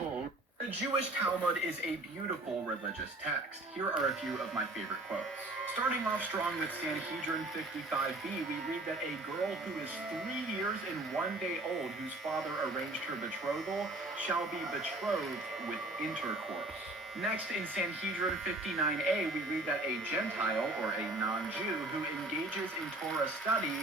of all. The Jewish Talmud is a beautiful religious text. Here are a few of my favorite quotes. Starting off strong with Sanhedrin 55b, we read that a girl who is 3 years and 1 day old, whose father arranged her betrothal, shall be betrothed with intercourse. Next, in Sanhedrin 59a, we read that a Gentile, or a non-Jew, who engages in Torah study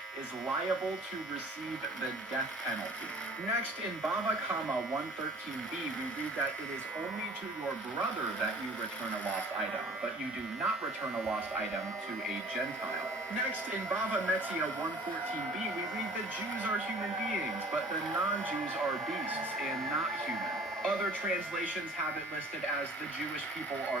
is liable to receive the death penalty. Next, in Bava Kama 113b, we read that it is only to your brother that you return a lost item, but you do not return a lost item to a Gentile. Next, in Bava Metzia 114b, we read that Jews are human beings, but the non-Jews are beasts and not human. Other translations have it listed as the Jewish people are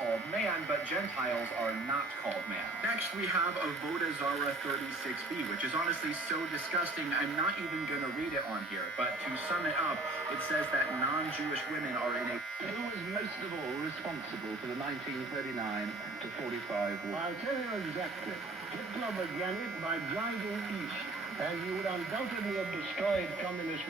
called man, but Gentiles are not called man. Next, we have Avodah Zarah 36b, which is honestly so disgusting, I'm not even going to read it on here. But to sum it up, it says that non-Jewish women are in a... Who was most of all responsible for the 1939 to 45 war? I'll tell you exactly. Hitler began it by driving east, and he would undoubtedly have destroyed communist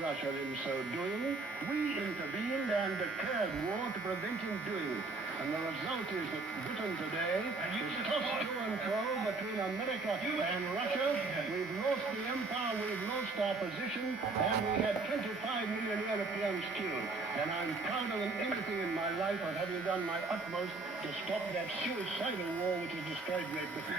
Russia in so doing. We intervened and declared war to prevent him doing it. And the result is that Britain today is tossed to and fro between America and Russia. We've lost the empire, we've lost our position, and we had 25 million Europeans killed. And I'm prouder than anything in my life of having done my utmost to stop that suicidal war which has destroyed Great Britain.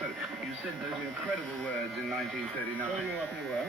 So, you said those incredible words in 1939. Tell me what they were.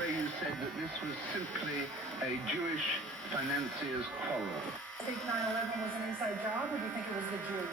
Where you said that this was simply a Jewish financier's quarrel. Do you think 9/11 was an inside job, or do you think it was the Jews?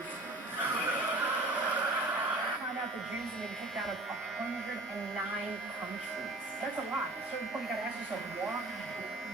Find out the Jews have been kicked out of 109 countries. That's a lot. At a certain point, you got to ask yourself, why?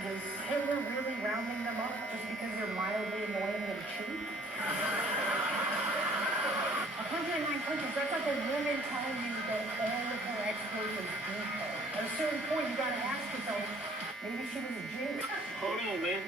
Was Hitler really rounding them up just because they're mildly annoying and cheap? 109 countries, that's like a woman telling you that all of her ex-boyfriends beat her. At a certain point, you got to ask yourself, maybe she was a Jew. Hold on, man.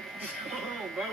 Hold on, bro.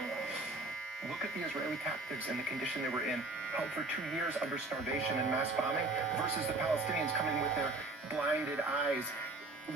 Look at the Israeli captives and the condition they were in, held for 2 years under starvation and mass bombing, versus the Palestinians coming with their blinded eyes,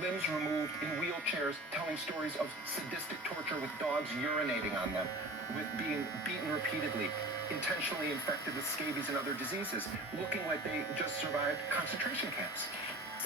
limbs removed, in wheelchairs, telling stories of sadistic torture with dogs urinating on them, with being beaten repeatedly, intentionally infected with scabies and other diseases, looking like they just survived concentration camps.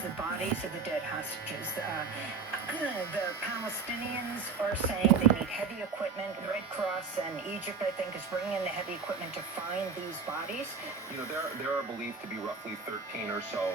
The bodies of the dead hostages. The Palestinians are saying they need heavy equipment. Red Cross and Egypt, I think, is bringing in the heavy equipment to find these bodies. You know, there are believed to be roughly 13 or so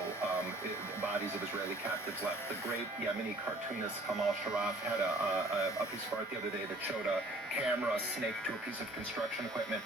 bodies of Israeli captives left. The great Yemeni cartoonist Kamal Sharaf had a piece of art the other day that showed a camera snaked to a piece of construction equipment,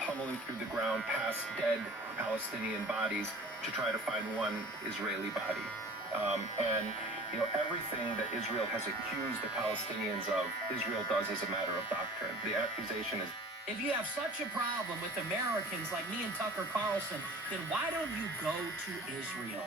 pummeling through the ground past dead Palestinian bodies to try to find one Israeli body. And, you know, everything that Israel has accused the Palestinians of, Israel does as a matter of doctrine. The accusation is... If you have such a problem with Americans like me and Tucker Carlson, then why don't you go to Israel?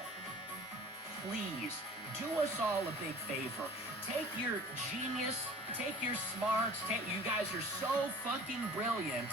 Please, do us all a big favor. Take your genius, take your smarts, you guys are so fucking brilliant.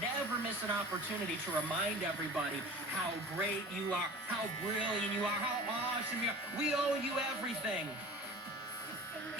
Never miss an opportunity to remind everybody how great you are, how brilliant you are, how awesome you are. We owe you everything.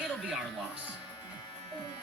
It'll be our loss.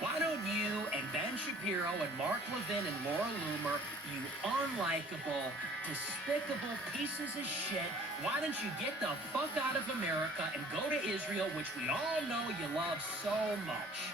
Why don't you and Ben Shapiro and Mark Levin and Laura Loomer, you unlikable, despicable pieces of shit, why don't you get the fuck out of America and go to Israel, which we all know you love so much.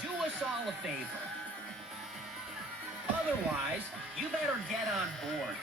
Do us all a favor. Otherwise, you better get on board.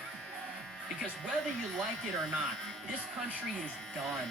Because whether you like it or not, this country is done.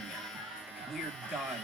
We're done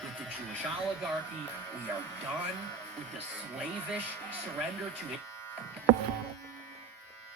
with the Jewish oligarchy. We are done with the slavish surrender to it.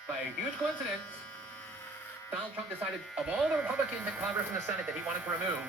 By a huge coincidence, Donald Trump decided of all the Republicans in Congress and the Senate that he wanted to remove,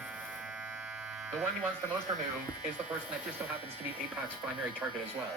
the one he wants to most remove is the person that just so happens to be AIPAC's primary target as well.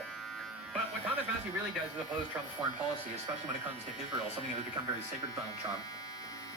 But what Thomas Massie really does is oppose Trump's foreign policy, especially when it comes to Israel, something that has become very sacred to Donald Trump.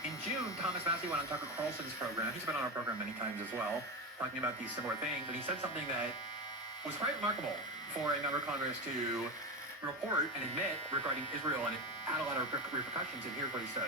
In June, Thomas Massie went on Tucker Carlson's program. He's been on our program many times as well, talking about these similar things. And he said something that was quite remarkable for a member of Congress to report and admit regarding Israel, and it had a lot of repercussions. And here's what he said.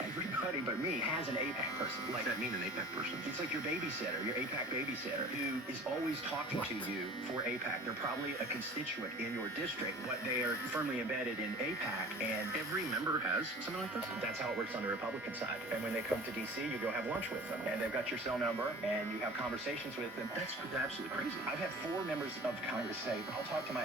Everybody but me has an AIPAC person. What does that mean, an AIPAC person? It's like your babysitter, your AIPAC babysitter, who is always talking to you for AIPAC. They're probably a constituent in your district, but they are firmly embedded in AIPAC, and Every member has something like this? that's how it works on the Republican side. And when they come to D.C., you go have lunch with them, and they've got your cell number, and you have conversations with them. That's absolutely crazy. I've had 4 members of Congress say, I'll talk to my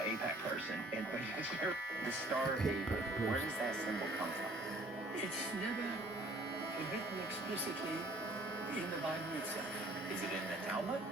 AIPAC person, and The Star of David, where does that symbol come from? It's never written explicitly in the Bible itself. Is it in the Talmud?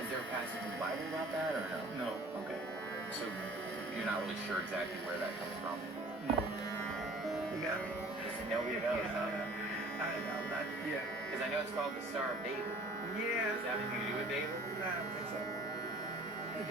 Is there a passage in the Bible about that, or no? No. Okay. So you're not really sure exactly where that comes from? No. You got me. Nobody knows, huh? I know, not yet. Because I know it's called the Star of David. Yeah. Does that have anything to do with David? No, I don't think so.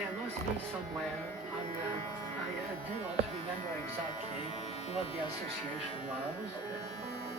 There must be somewhere. I do not remember exactly what the association was.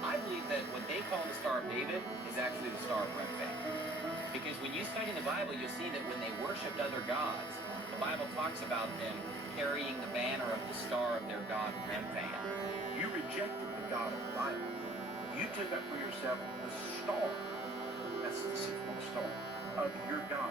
I believe that what they call the Star of David is actually the Star of Remphan. Because when you study the Bible, you'll see that when they worshipped other gods, the Bible talks about them carrying the banner of the star of their god Remphan. you rejected the God of the Bible. You took up for yourself the star, that's the 6-point star, of your God,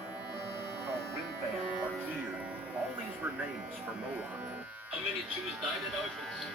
called Remphan or Tyr. All these were names for Moloch. How many Jews died at Auschwitz?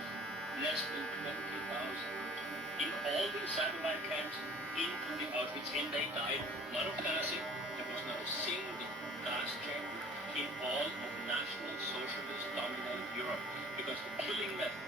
Less than 20,000. In all the satellite camps, including Auschwitz, and they died not of gassing. There was not a single gas chamber in all of National Socialist dominated Europe, because the killing method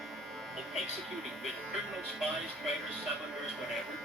of executing with criminal spies, traitors, saboteurs, whatever,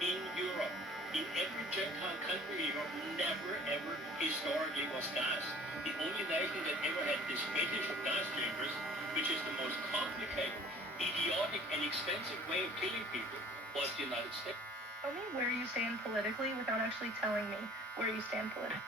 in Europe, in every Gentile country in Europe, never ever historically was gas. The only nation that ever had this fetish of gas chambers, which is the most complicated, idiotic, and expensive way of killing people, was the United States. Tell me where you stand politically without actually telling me where you stand politically.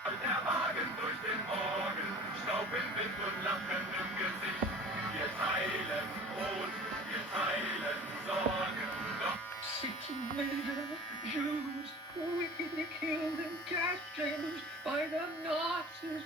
Six million Jews wickedly killed in gas chambers by the Nazis.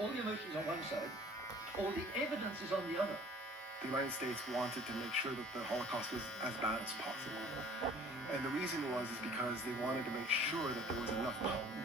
All the emotions on one side, all the evidence is on the other. The United States wanted to make sure that the Holocaust was as bad as possible. And the reason was because they wanted to make sure that there was enough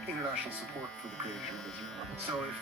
international support for the creation of Israel. So if,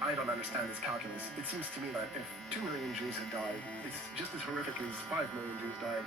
I don't understand this calculus. It seems to me that if 2 million Jews had died, it's just as horrific as 5 million Jews died.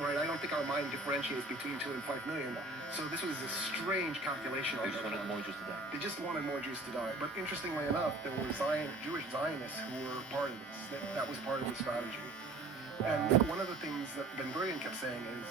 Right? I don't think our mind differentiates between 2 and 5 million. So this was a strange calculation. They just wanted more Jews to die. They just wanted more Jews to die. But interestingly enough, there were Jewish Zionists who were part of this. That was part of the strategy. And one of the things that Ben Gurion kept saying is,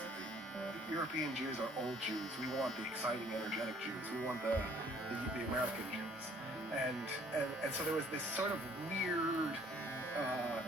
European Jews are old Jews. We want the exciting, energetic Jews. We want the American Jews. And so there was this sort of weird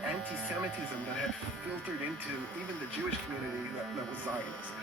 anti-Semitism that had filtered into even the Jewish community that was Zionist.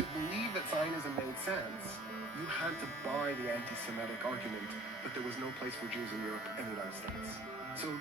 To believe that Zionism made sense, you had to buy the anti-Semitic argument that there was no place for Jews in Europe and the United States. So,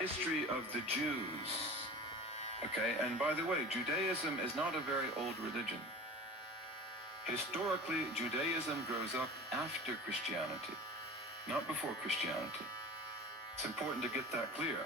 history of the Jews. Okay, and by the way, Judaism is not a very old religion. Historically, Judaism grows up after Christianity, not before Christianity. It's important to get that clear,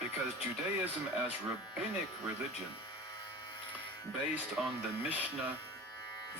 because Judaism as rabbinic religion, based on the Mishnah,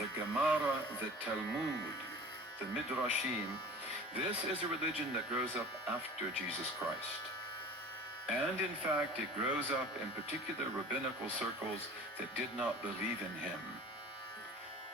the Gemara, the Talmud, the Midrashim, this is a religion that grows up after Jesus Christ. And in fact, it grows up in particular rabbinical circles that did not believe in him,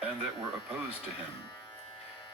and that were opposed to him,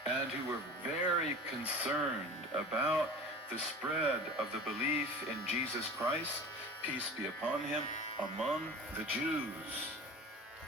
and who were very concerned about the spread of the belief in Jesus Christ, peace be upon him, among the Jews.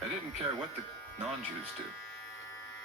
They didn't care what the non-Jews do.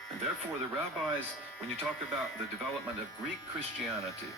And therefore the rabbis, when you talk about the development of Greek Christianity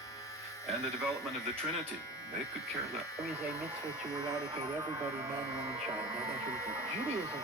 and the development of the Trinity, they could care less. There is a mitzvah to eradicate everybody, man, woman, child. That's what it is. Judaism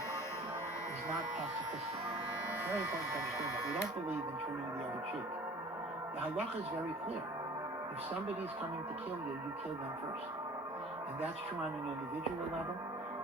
is not pacifistic. It's very important to understand that. We don't believe in turning the other cheek. The halacha is very clear. If somebody's coming to kill you, you kill them first. And that's true on an individual level,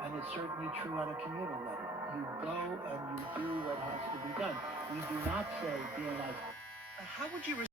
and it's certainly true on a communal level. You go and you do what has to be done. We do not say, be a nice. How would you